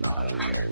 No, I don't care.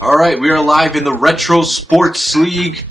Alright, we are live in the Retro Sports League.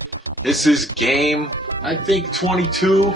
This is game, I think, 22.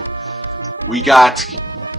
We got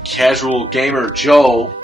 Casual Gamer Joe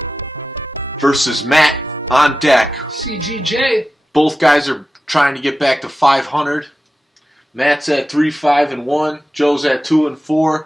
versus Matt on deck. CGJ. Both guys are trying to get back to 500. Matt's at 3-5-1. Joe's at 2-4.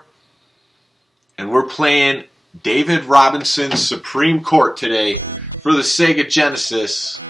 And we're playing David Robinson's Supreme Court today for the Sega Genesis.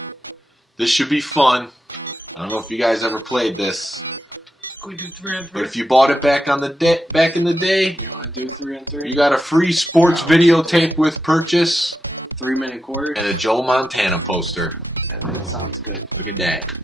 This should be fun. I don't know if you guys ever played this. Can we do 3-on-3? But if you bought it back in the day, You want to do 3-on-3? you got a free sports videotape with purchase 3-minute quarters? and a Joe Montana poster. That sounds good. Look at that.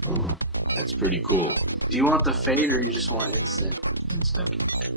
That's pretty cool. Do you want the fade or you just want instant? Instant.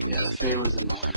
Yeah, the fade was annoying.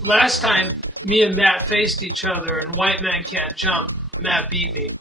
Last time, me and Matt faced each other and White Man Can't Jump. Matt beat me.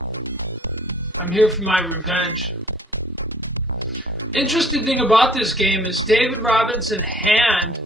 I'm here for my revenge. Interesting thing about this game is David Robinson's hand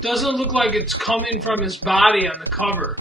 doesn't look like it's coming from his body on the cover.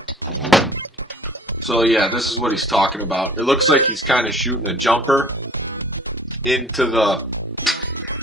So yeah, this is what he's talking about. It looks like he's kind of shooting a jumper into the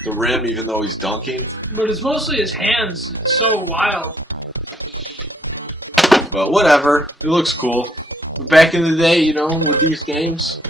rim, even though he's dunking. But it's mostly his hands. It's so wild. But whatever, it looks cool. But back in the day, you know, with these games,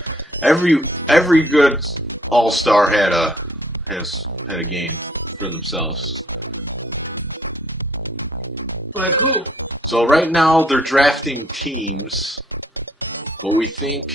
every good all-star had a game for themselves. Like who? So right now they're drafting teams, but we think.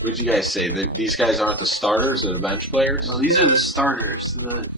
What did you guys say? That these guys aren't the starters; they're the bench players. No, these are the starters.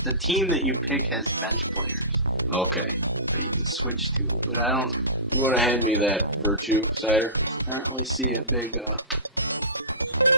The team that you pick has bench players Okay. that you can switch to. But I don't You want to hand me that Virtue cider? currently see a big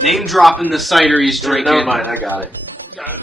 name drop in the cider he's drinking. Never mind, I got it. Got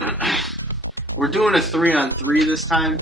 it. We're doing a 3-on-3 this time.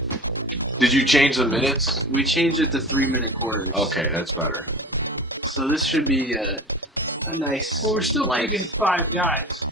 Did you change the minutes? We changed it to 3-minute quarters. Okay, that's better. So this should be a nice. Well, we're still length. picking 5 guys.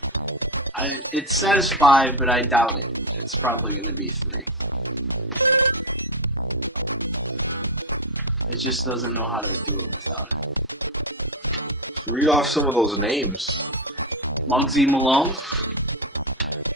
It says 5, but I doubt it. It's probably going to be 3. It just doesn't know how to do it without it. Read off some of those names. Muggsy Malone,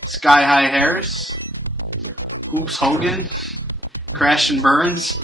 Sky High Harris, Hoops Hogan, Crash and Burns,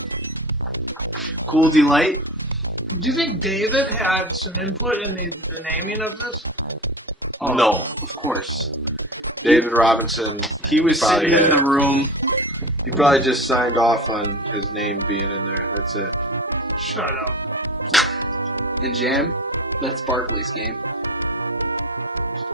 Cool Delight. Do you think David had some input in the naming of this? Oh, No. of course. David Robinson. He was Probably sitting in had- the room. He probably just signed off on his name being in there. That's it. Shut up. in Jam. That's Barkley's game.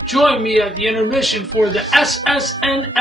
Join me at the intermission for the SSN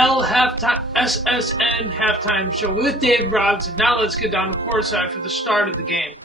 halftime show with Dave Robinson. Now let's get down to courtside for the start of the game.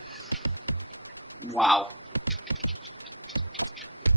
Wow.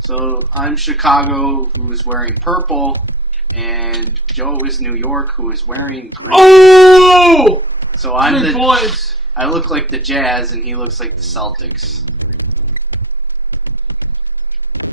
So I'm Chicago, who is wearing purple, and Joe is New York, who is wearing green. Oh! So I'm 3 points. I look like the Jazz, and he looks like the Celtics.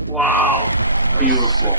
Wow. Beautiful.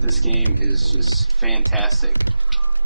This game is just fantastic.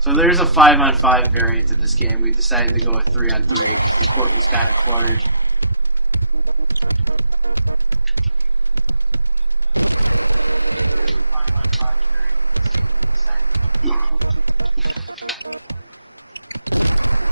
So there's a 5-on-5 variant to this game. We decided to go with 3-on-3 because the court was kind of cluttered.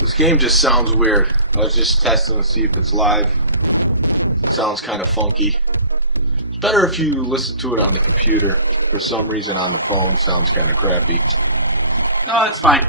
This game just sounds weird. I was just testing to see if it's live. It sounds kind of funky. It's better if you listen to it on the computer. For some reason on the phone it sounds kind of crappy. No, that's fine.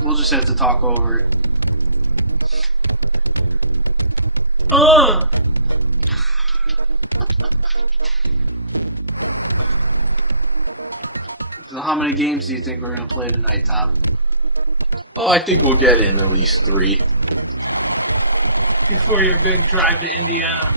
We'll just have to talk over it. So how many games do you think we're going to play tonight, Tom? Oh, I think we'll get in at least 3. Before your big drive to Indiana.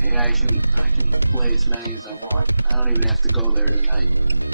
Hey, I can play as many as I want. I don't even have to go there tonight.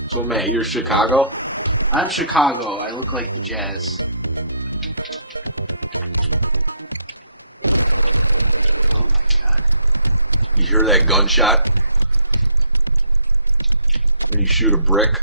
So Matt, you're Chicago? I'm Chicago. I look like the Jazz. Oh my god. You hear that gunshot? When you shoot a brick?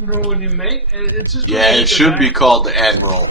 Remember when you make it's just Yeah, it should be called the Admiral,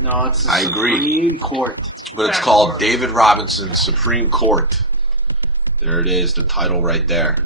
No, it's the I agree. Supreme Court. but it's called David Robinson's Supreme Court. There it is, the title right there.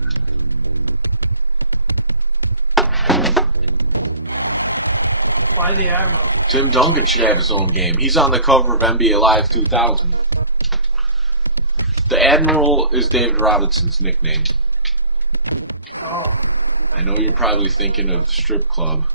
Why the Admiral? Tim Duncan should have his own game. He's on the cover of NBA Live 2000. The Admiral is David Robinson's nickname. Oh. I know you're probably thinking of strip club.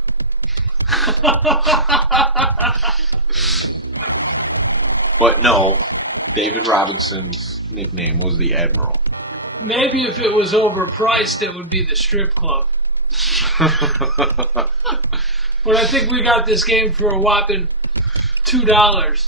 But no, David Robinson's nickname was the Admiral. Maybe if it was overpriced, it would be the strip club. But I think we got this game for a whopping $2.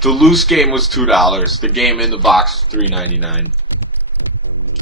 The loose game was $2. The game in the box was $3.99.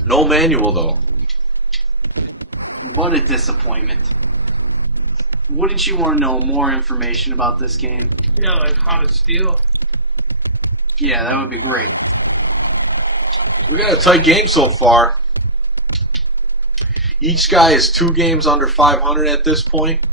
No manual though. What a disappointment. Wouldn't you want to know more information about this game? Yeah, like how to steal. Yeah, that would be great. We got a tight game so far. Each guy is 2 games under 500 at this point.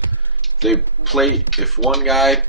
They play. If one guy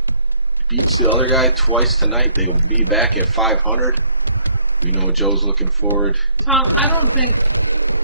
beats the other guy twice tonight, they will be back at 500. We know Joe's looking forward. Tom, I don't think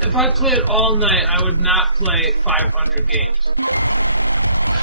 if I played all night, I would not play 500 games.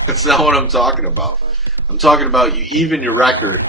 That's not what I'm talking about. I'm talking about you even your record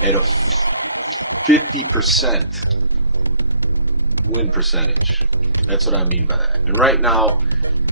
at a 50% win percentage. That's what I mean by that. And right now,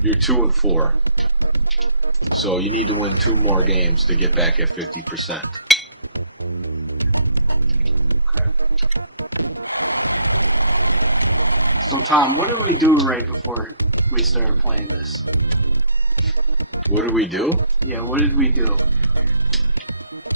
you're 2-4. So you need to win 2 more games to get back at 50%. So, Tom, what did we do right before we started playing this? What did we do? Yeah, what did we do?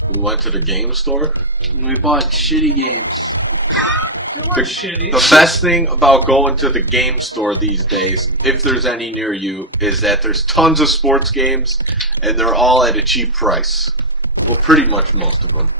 We went to the game store. We bought shitty games. They weren't shitty. The best thing about going to the game store these days, if there's any near you, is that there's tons of sports games, and they're all at a cheap price. Well, pretty much most of them.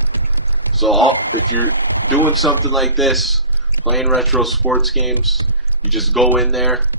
So if you're doing something like this, playing retro sports games, you just go in there.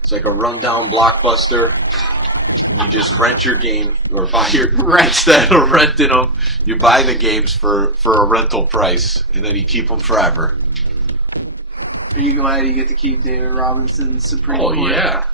It's like a rundown Blockbuster. You just rent your game, or buy your instead of renting them. You buy the games for a rental price, and then you keep them forever. Are you glad you get to keep David Robinson's Supreme Oh Court? yeah!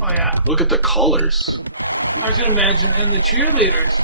Oh yeah. Look at the colors. I can imagine, and the cheerleaders.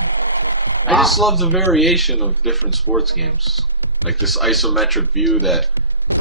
I just love the variation of different sports games, like this isometric view that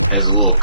has a little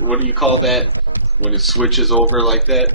what do you call that when it switches over like that?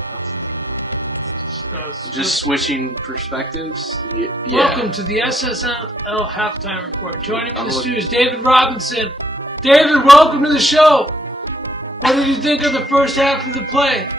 Just switching perspectives. Yeah. Welcome to the SSL halftime report. Joining me in the studio is David Robinson. David, welcome to the show. What did you think of the first half of the play?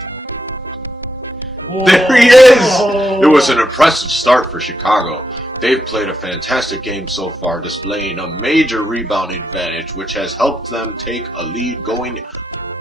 Whoa. There he is! It was an impressive start for Chicago. They've played a fantastic game so far, displaying a major rebounding advantage, which has helped them take a lead going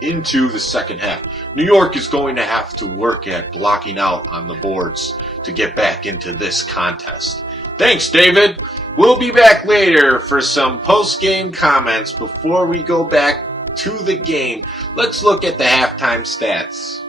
into the second half. New York is going to have to work at blocking out on the boards to get back into this contest. Thanks, David. We'll be back later for some post-game comments before we go back to the game. Let's look at the halftime stats.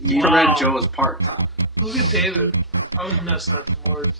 You read Joe's part, Tom. Look at David. I was messing up the words.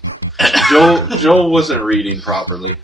Joe wasn't reading properly.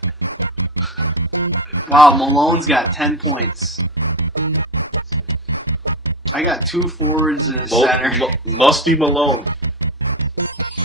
Wow, Malone's got 10 points. I got 2 forwards and a center. Musty Malone.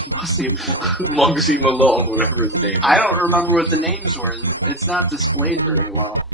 Musty Malone. Muggsy Malone, whatever his name is. I don't remember what the names were. It's not displayed very well.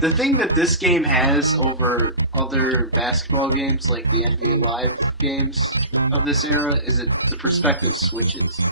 The thing that this game has over other basketball games, like the NBA Live games of this era, is that the perspective switches.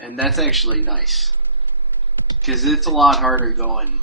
And that's actually nice. Because it's a lot harder going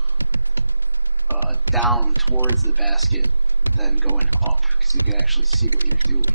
down towards the basket than going up, because you can actually see what you're doing.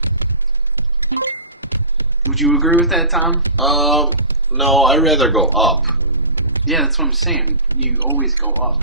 Would you agree with that, Tom? No, I'd rather go up. Yeah, that's what I'm saying. You always go up.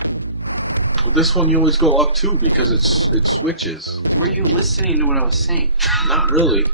Well, this one you always go up too because it switches. Were you listening to what I was saying? Not really.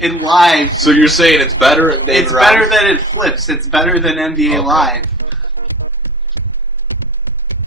In live. So you're saying it's better than David It's better than it flips. It's better than NBA Okay. Live.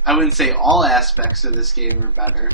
I wouldn't say all aspects of this game are better.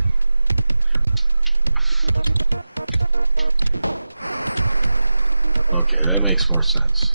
Okay, that makes more sense.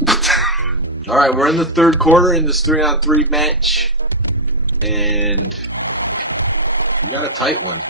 Alright, we're in the third quarter in this 3-on-3 match. And we got a tight one.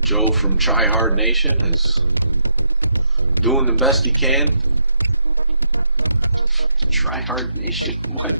Joe from Try Hard Nation is doing the best he can. Try Hard Nation? What?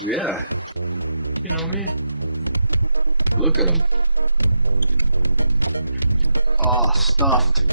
Yeah. You know me. Look at him. Oh, stuffed.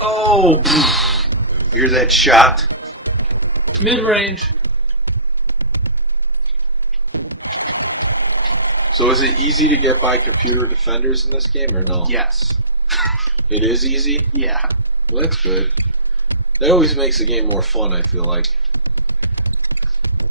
Oh! Hear that shot? Mid-range. So is it easy to get by computer defenders in this game or no? Yes. It is easy? Yeah. Well, that's good. That always makes the game more fun, I feel like.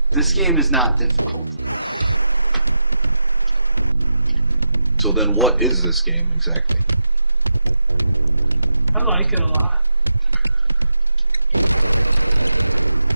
This game is not difficult. So then what is this game exactly? I like it a lot.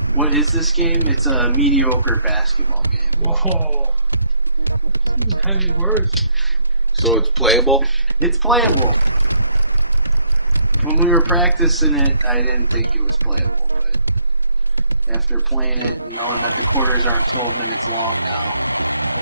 What is this game? It's a mediocre basketball game. Whoa. Heavy words. So it's playable? It's playable. When we were practicing it, I didn't think it was playable, but after playing it and knowing that the quarters aren't 12 minutes long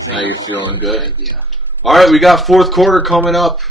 Now you're feeling good? Yeah. Alright, we got fourth quarter coming up.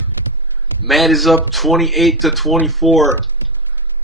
Matt is up 28-24.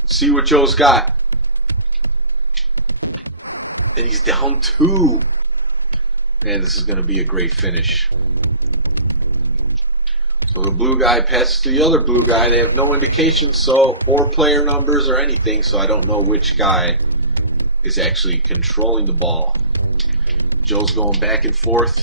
Let's see what Joe's got. And he's down 2. Man, this is going to be a great finish. So the blue guy passes to the other blue guy. They have no indications or player numbers or anything, so I don't know which guy is actually controlling the ball. Joe's going back and forth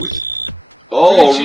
with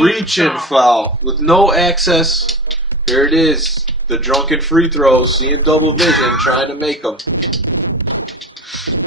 reaching foul with no access. There it is. The drunken free throws, seeing double vision, trying to make them.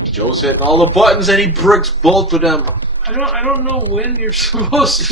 Joe's hitting all the buttons and he bricks both of them. I don't know when you're supposed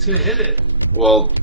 to hit it. Well,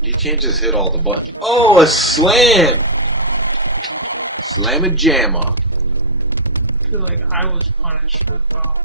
you can't just hit all the buttons. Oh, a slam! Slam-a-jamma. I feel like I was punished with foul.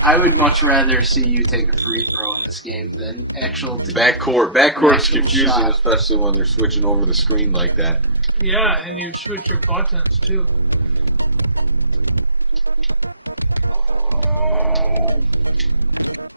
I would much rather see you take a free throw in this game than actual... Backcourt's confusing, shot. especially when they're switching over the screen like that. Yeah, and you switch your buttons too.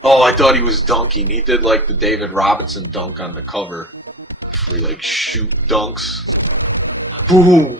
Oh, I thought he was dunking. He did like the David Robinson dunk on the cover. Where he like shoot dunks. Boom!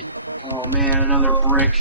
Oh man, another brick.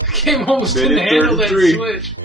The game almost didn't Minute handle that 33. switch.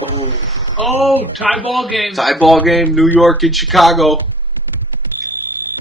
Oh. Oh, tie ball game. Tie ball game, New York and Chicago.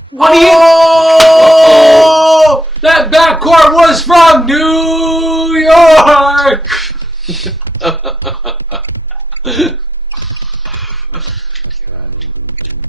What do you... Oh! That backcourt was from New York!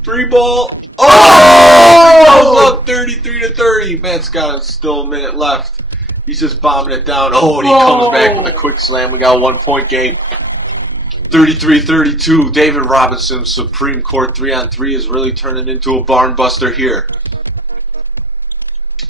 Free ball. Oh! Goes up 33-30. Matt's got still a minute left. He's just bombing it down. Oh, and he comes back with a quick slam. We got a 1-point game. 33-32. David Robinson's Supreme Court 3-on-3 is really turning into a barn buster here.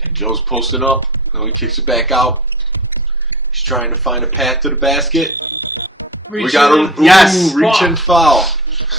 And Joe's posting up. Now he kicks it back out. He's trying to find a path to the basket. We got a reach and foul.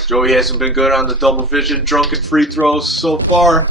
Joey hasn't been good on the double vision drunken free throws so far.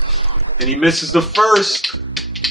And he misses the first.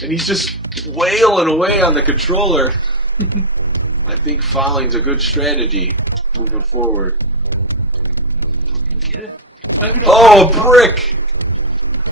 And he's just wailing away on the controller. I think fouling's a good strategy moving forward. Get it? Oh, a brick!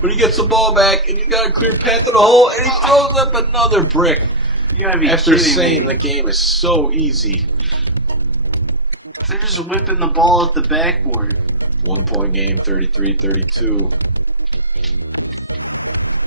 But he gets the ball back, and you got a clear path to the hole, and he throws up another brick. You gotta be After kidding saying me. the game is so easy. They're just whipping the ball at the backboard. 1-point game, 33-32.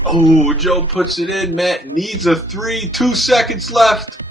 Oh, Joe puts it in. Matt needs a 3. 2 seconds left.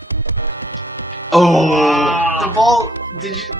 Oh. Wow. The ball...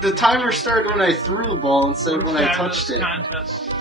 The timer started when I threw the ball instead of when I touched it. Contest.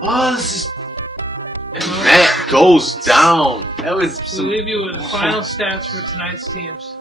Oh, this is... Matt goes down. That was We'll some... leave you with the final stats for tonight's teams.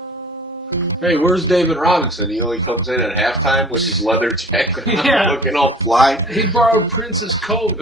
Hey, where's David Robinson? He only comes in at halftime with his leather jacket on, Yeah. looking all fly. He borrowed Prince's coat.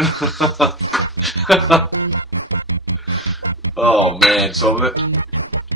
Oh, man. So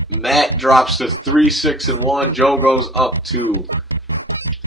Matt drops to 3-6-1. Joe goes up to...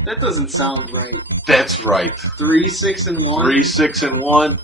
That doesn't sound right. That's right. 3-6-1. 3-6-1.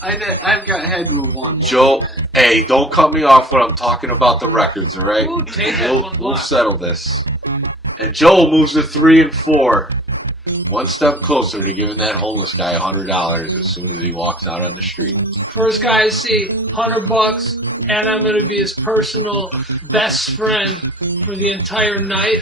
I've got head move one. Joe, hey, don't cut me off when I'm talking about the records, all right? Ooh, take that one We'll block. settle this. And Joe moves to 3-4. One step closer to giving that homeless guy $100 as soon as he walks out on the street. First guy I see, $100, and I'm going to be his personal best friend for the entire night,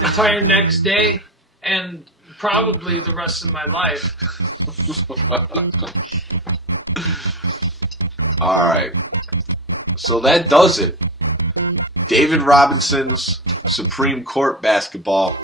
entire next day, and probably the rest of my life. All right. So that does it. David Robinson's Supreme Court basketball.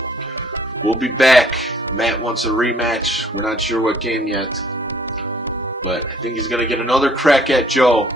We'll be back. Matt wants a rematch. We're not sure what game yet. But I think he's going to get another crack at Joe.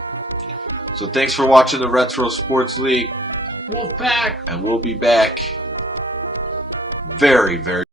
So thanks for watching the Retro Sports League. Wolfpack. And we'll be back very, very